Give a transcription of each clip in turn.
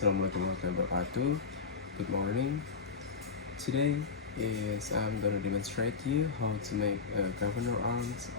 Assalamualaikum warahmatullahi wabarakatuh. Good morning. Today I'm gonna demonstrate to you how to make governor arms,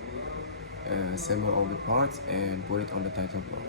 assemble all the parts and put it on the title block.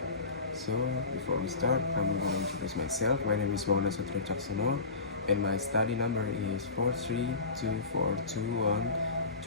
So before we start, I'm gonna introduce myself. My name is Maulana Satrio Wicaksono and my study number is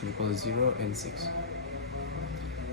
432421000 and 6.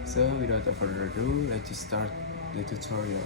So without further ado, let's start the tutorial.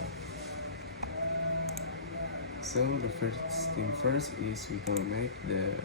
So the first thing first is we're gonna make the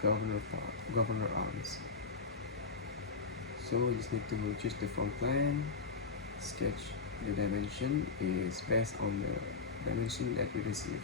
governor arms. So we just need to choose the front plan, sketch the dimension is based on the dimension that we receive.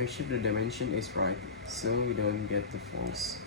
Make sure the dimension is right so we don't get the false.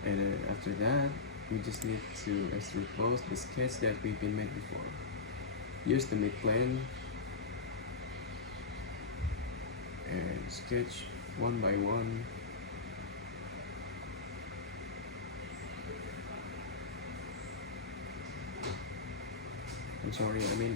And then after that, we just need to extrude close the sketch that we've been made before. Use the mid plane and sketch one by one.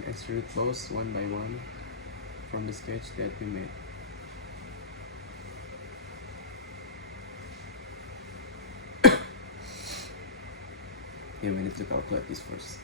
Extrude close one by one from the sketch that we made. We need to calculate this first.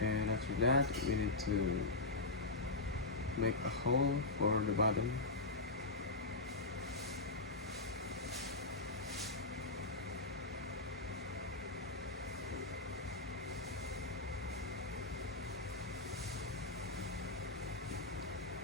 And after that, we need to make a hole for the bottom.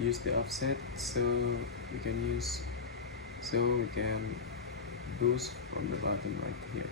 Use the offset so we can boost from the bottom right here.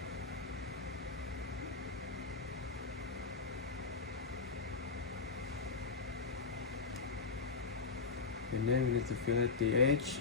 And then we need to fillet the edge.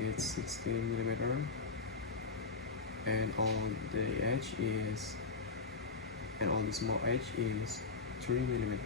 It's 16mm, and all the small edge is 3mm.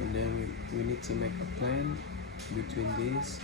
And then we need to make a plan between these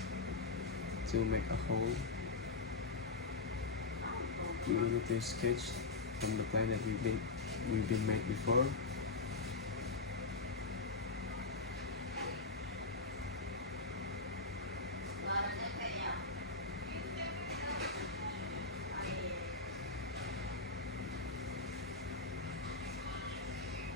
to make a hole. We need to sketch from the plan that we've been made before.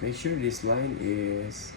Make sure this line is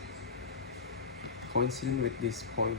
coincident with this point.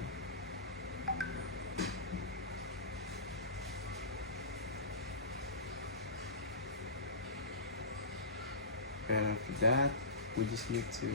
And after that, we just need to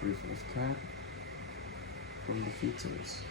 remove cut from the features.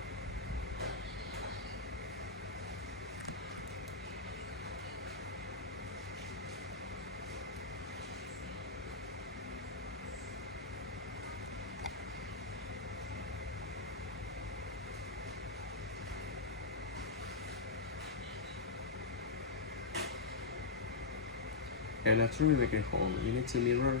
And after we make a hole, we need to mirror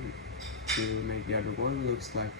to make the other one looks like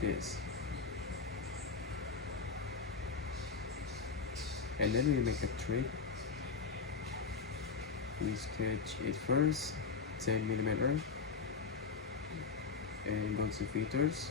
this. And then we make a trick. We sketch it first, 10mm, and go to features.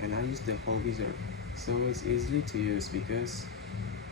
And I use the whole wizard, so it's easy to use because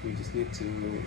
we just need to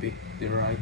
pick the right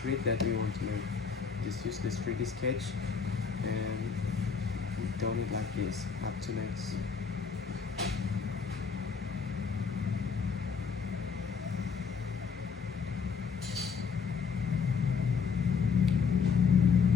trick that we want to make. Just use this 3D sketch and done it like this up to next.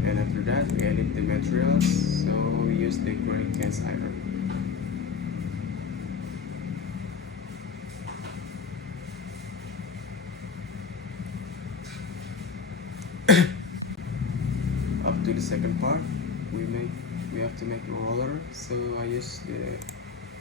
And after that we edit the materials, so we use the gray cast iron. Up to the second part, we have to make a roller, so I use the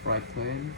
right plane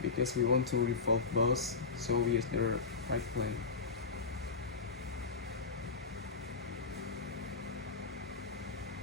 because we want to revolve both, so we use the right plane.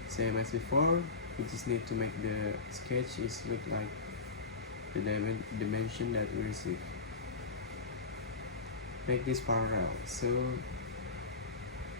Same as before, we just need to make the sketch look like the dimension that we receive. Make this parallel, so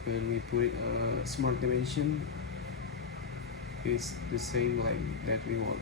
when we put a smart dimension, it's the same length that we want.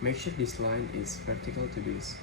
Make sure this line is vertical to this.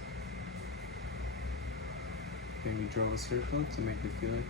Then we draw a circle to make the fillet.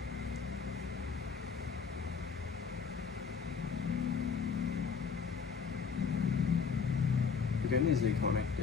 You can easily connect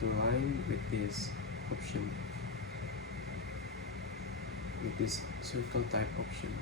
the line with this option, with this circle type option.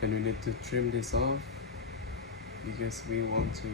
And we need to trim this off because we want to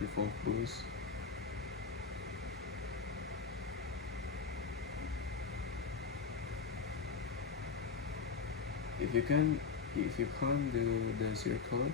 revolve boost. If you can't do the circle,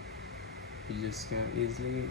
you just can easily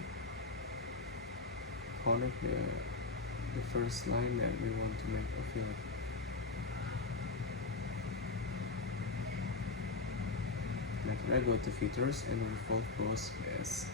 connect the first line that we want to make a fillet. After I go to features and revolve both base.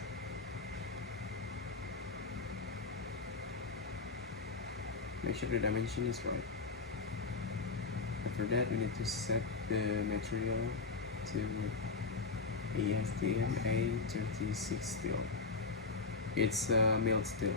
Make sure the dimension is right. After that, we need to set the material to ASTM A36 steel. It's milled steel.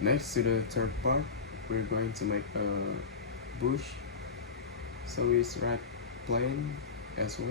Next to the third part, we're going to make a bush. So it's right plane as well,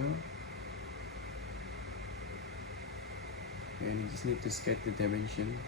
and you just need to sketch the dimension.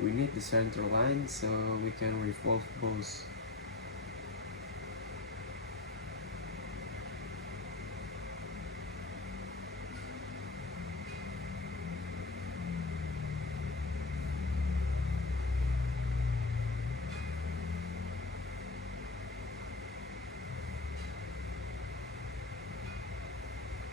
We need the center line so we can revolve both.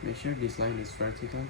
Make sure this line is vertical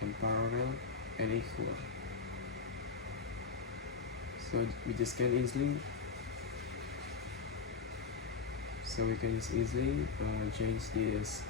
and parallel and equal. So we just can easily change this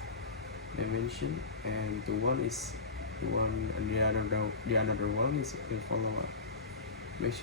dimension, and the one is the one, and the another one is will follow up. Make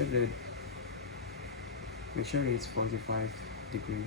sure it's 45 degree.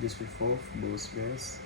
This revolve both ways.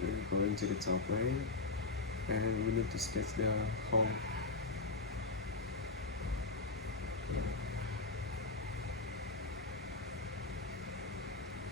We're going to the top plane, and we need to sketch the hole.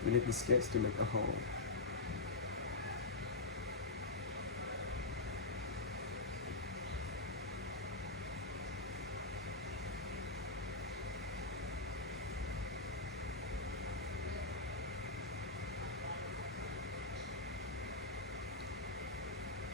We need the sketch to make a hole.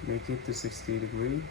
Make it to 60 degree.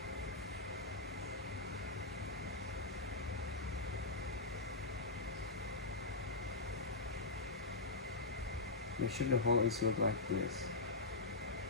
Make sure the hole is look like this.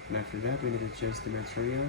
And after that, we need to change the material.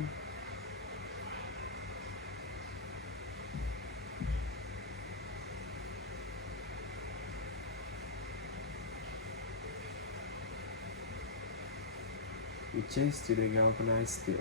We change to the galvanized steel.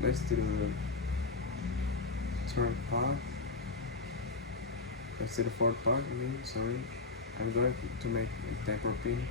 Next to the third part, next to the fourth part, sorry, I'm going to make a taper pin.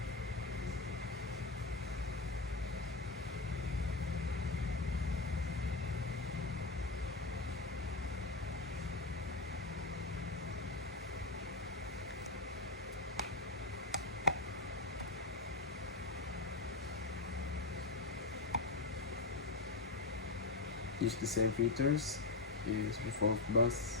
Use the same features, is revolve boss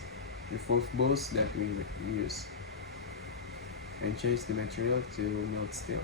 that we use, and change the material to mild steel,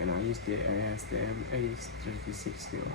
and I use the ASTM A36 steel.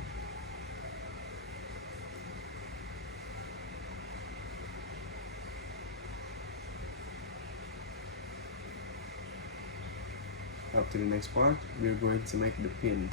Up to the next part, we're going to make the pin.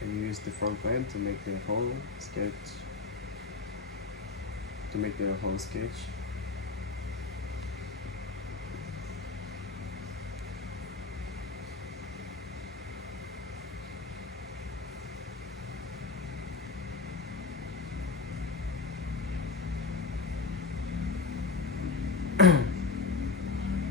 And use the front plane to make the whole sketch.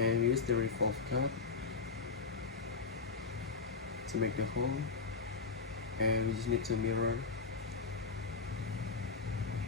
And use the revolve cut to make the hole, and we just need to mirror,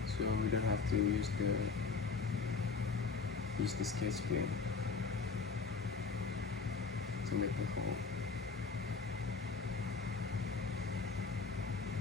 so we don't have to use the sketch pen to make the hole.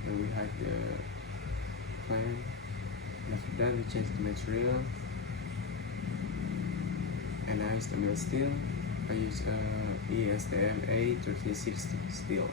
And we hide the plan, and after that we change the material. And I use the mild steel. I use ASTM A36 steel.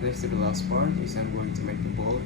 Next to the last part is I'm going to make the bolt.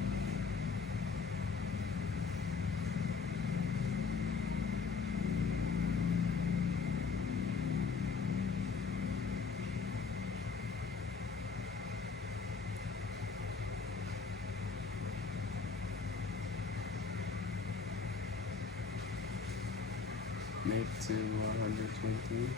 make to 120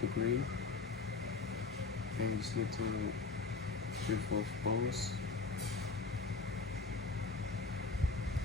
degree, and you just need to do 4 balls.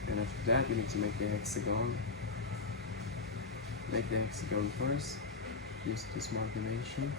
And after that, you need to make the hexagon. Make the hexagon first. Use the smart dimension.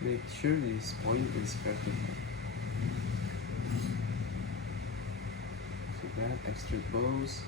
Make sure this point is perfect. So that extra bows,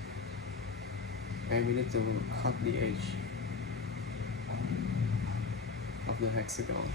and we need to cut the edge of the hexagon.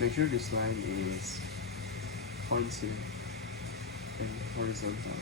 Make sure this line is pointed and horizontal.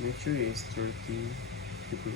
Make sure it's 30 degrees.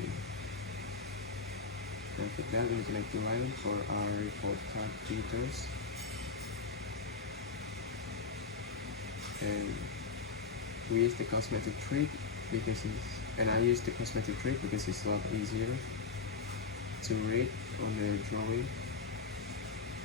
After that, we need to make the line for our report card details. And we use the cosmetic trick because I use the cosmetic trick because it's a lot easier to read on the drawing.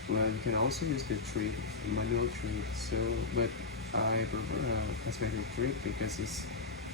Well, you can also use the trick, manual trick. But I prefer a cosmetic trick because it's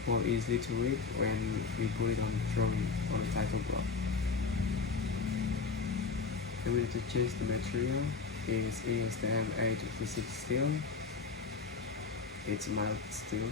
more easily to read when we put it on the drawing on the title block. Then we need to change the material. It's ASTM 856 steel. It's mild steel.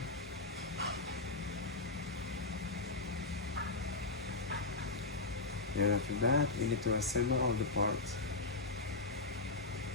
And after that, we need to assemble all the parts.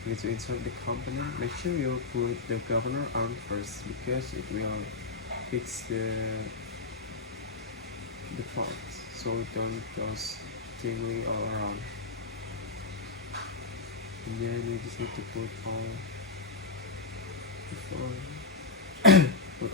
We need to insert the component. Make sure you put the governor arm first because it will fix the parts so it don't goes tingling all around. And then we just need to put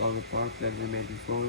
all the parts that we made before.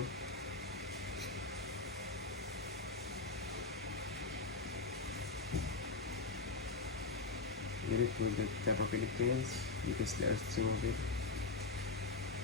You need to put the therapeutic pins because there's 2 of it,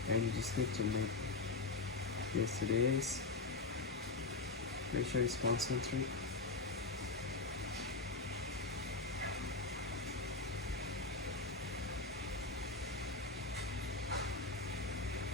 and you just need to make this to this. Make sure it's concentric.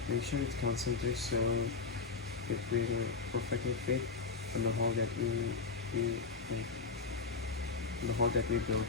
Make sure it's concentric so it will perfectly fit on the hole that we built.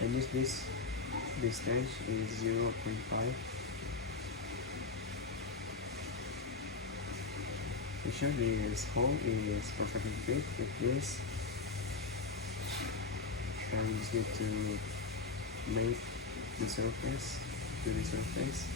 And this distance is 0.5. Make sure this hole is perfectly fit with this, and you just need to make the surface to the surface.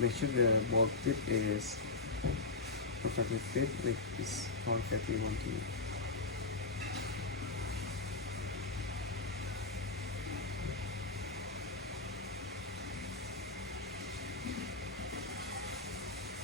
Make sure the bolt tip is perfectly fit with this part that we want to.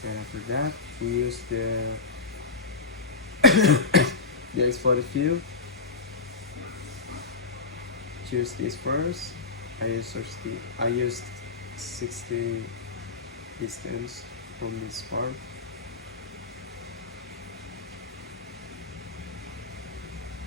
And after that, we use the exploded fuel. Choose this first. I used 60 distance from this part.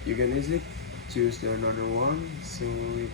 You can easily choose another one, so it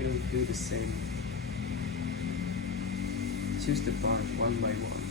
will do the same. Choose the part one by one.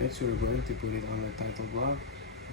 Next, we're going to put it on the title block.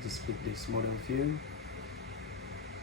Just put this model view.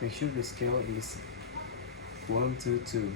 Make sure the scale is 1:2.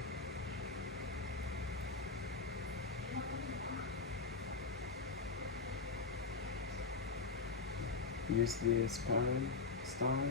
Use this parent style.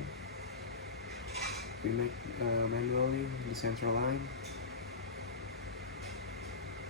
We make manually the central line.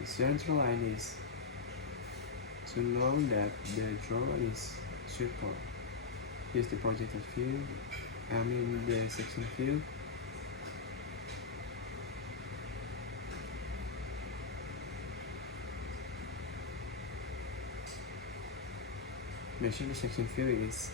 The central line is to know that the drawing is circle. Use the projected view, the section view. Make sure the section view is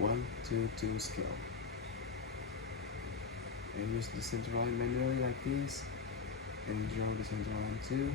1:2 scale. And use the central line manually like this, and draw the central line too.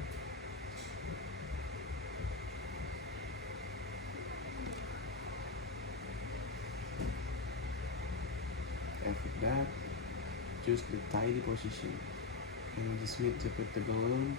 After that, choose the tidy position, and we just need to put the balloon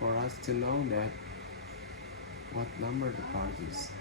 for us to know that what number the part is.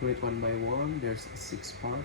Put it one by one. There's 6 parts.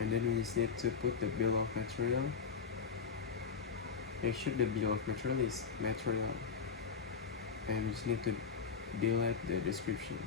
And then we just need to put the bill of material. Make sure the bill of material is material, and we just need to delete the description.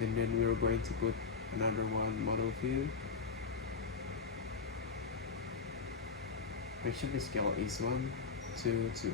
And then we are going to put another one model view. Make sure the scale is 1:2.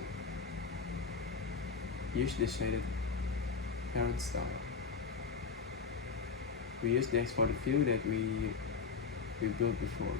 Use the shaded parent style. We use the exported view that we built before.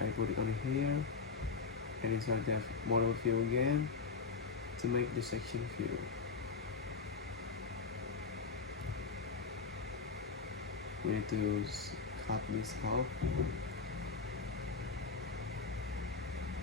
I put it on here, and inside the model view again to make the section view. We need to cut this off,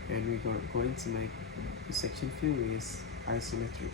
and we're going to make the section view is isometric.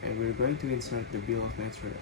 And we're going to insert the bill of material.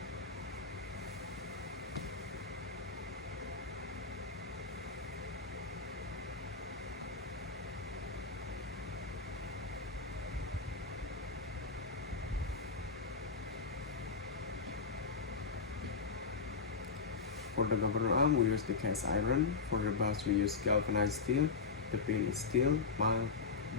For the governor arm, we use the cast iron. For the bus, we use galvanized steel. The pin is steel, mild.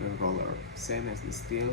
The roller, same as the steel.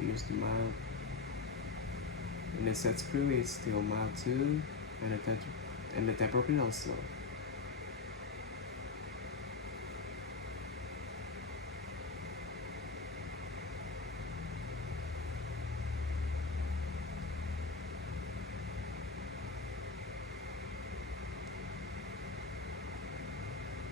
We use the mild. And the set screw is still mild too, and the taper pin also.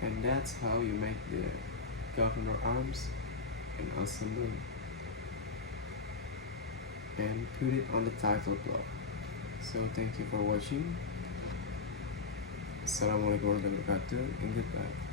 And that's how you make the governor arms and assembly, and put it on the title block. So thank you for watching. Assalamualaikum warahmatullahi wabarakatuh, and goodbye.